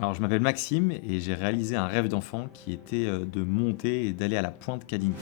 Alors, je m'appelle Maxime et j'ai réalisé un rêve d'enfant qui était de monter et d'aller à la pointe Kading.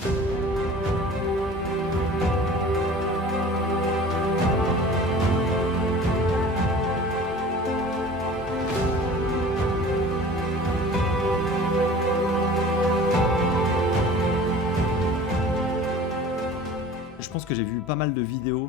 Je pense que j'ai vu pas mal de vidéos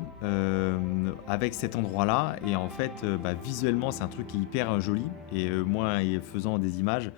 avec cet endroit-là et en fait, visuellement, c'est un truc qui est hyper joli et moi, et faisant des images,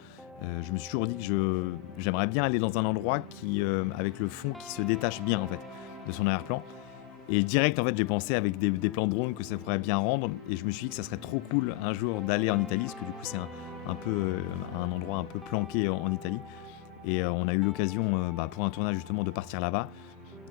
je me suis toujours dit que j'aimerais bien aller dans un endroit qui, avec le fond qui se détache bien en fait de son arrière-plan. Et direct, en fait, j'ai pensé avec des plans drone que ça pourrait bien rendre. Et je me suis dit que ça serait trop cool un jour d'aller en Italie, parce que du coup, c'est un peu un endroit un peu planqué en Italie. Et on a eu l'occasion, pour un tournage justement, de partir là-bas.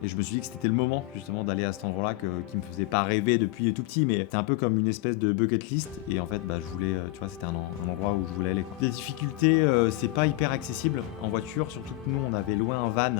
Et je me suis dit que c'était le moment justement d'aller à cet endroit-là qui me faisait pas rêver depuis tout petit, mais c'était un peu comme une espèce de bucket list. Et en fait, je voulais, tu vois, c'était un endroit où je voulais aller, quoi. Les difficultés, c'est pas hyper accessible en voiture, surtout que nous, on avait loué un van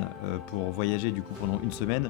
pour voyager du coup pendant une semaine.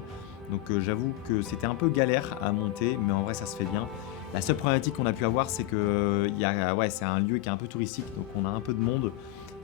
Donc j'avoue que c'était un peu galère à monter, mais en vrai, ça se fait bien. La seule problématique qu'on a pu avoir, c'est que ouais, c'est un lieu qui est un peu touristique, donc on a un peu de monde.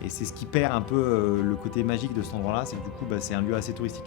Et c'est ce qui perd un peu le côté magique de cet endroit-là, c'est que du coup, c'est un lieu assez touristique.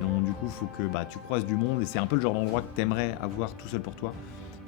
Et donc, du coup, il faut que tu croises du monde et c'est un peu le genre d'endroit que tu aimerais avoir tout seul pour toi.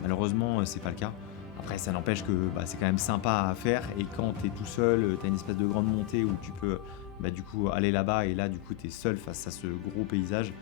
Malheureusement, c'est pas le cas. Après, ça n'empêche que c'est quand même sympa à faire et quand tu es tout seul, tu as une espèce de grande montée où tu peux du coup aller là-bas et là, du coup, tu es seul face à ce gros paysage.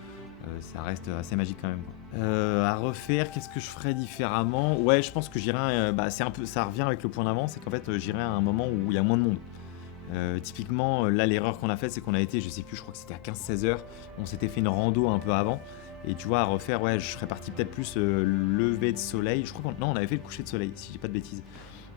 Ça reste assez magique quand même, quoi. À refaire, qu'est-ce que je ferais différemment? Ouais, je pense que j'irai, c'est un peu, ça revient avec le point d'avant, c'est qu'en fait, j'irai à un moment où il y a moins de monde. Typiquement, là, l'erreur qu'on a faite, c'est qu'on a été, je sais plus, je crois que c'était à 15-16 heures. On s'était fait une rando un peu avant. Et tu vois, à refaire, ouais, je serais parti peut-être plus lever de soleil. Je crois qu'on non, on avait fait le coucher de soleil, si j'ai pas de bêtises.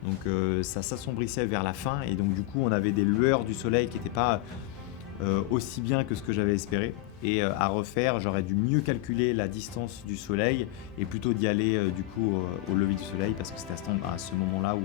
Donc ça s'assombrissait vers la fin. Et donc, du coup, on avait des lueurs du soleil qui n'étaient pas aussi bien que ce que j'avais espéré. Et à refaire, j'aurais dû mieux calculer la distance du soleil et plutôt d'y aller du coup au lever du soleil parce que c'était à ce moment-là où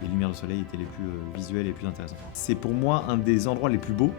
les lumières du soleil étaient les plus visuelles et les plus intéressantes. C'est pour moi un des endroits les plus beaux,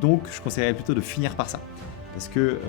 donc je conseillerais plutôt de finir par ça. Parce que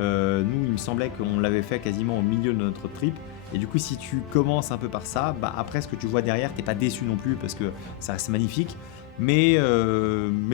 nous, il me semblait qu'on l'avait fait quasiment au milieu de notre trip. Et du coup, si tu commences un peu par ça, après ce que tu vois derrière, t'es pas déçu non plus parce que ça reste magnifique. Mais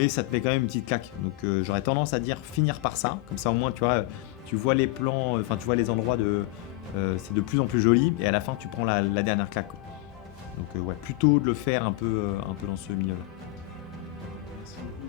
ça te met quand même une petite claque. Donc j'aurais tendance à dire finir par ça. Comme ça au moins tu vois les plans, enfin tu vois les endroits c'est de plus en plus joli. Et à la fin tu prends la dernière claque, quoi. Donc ouais, plutôt de le faire un peu dans ce milieu-là. Merci beaucoup.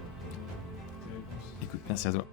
Écoute, merci à toi.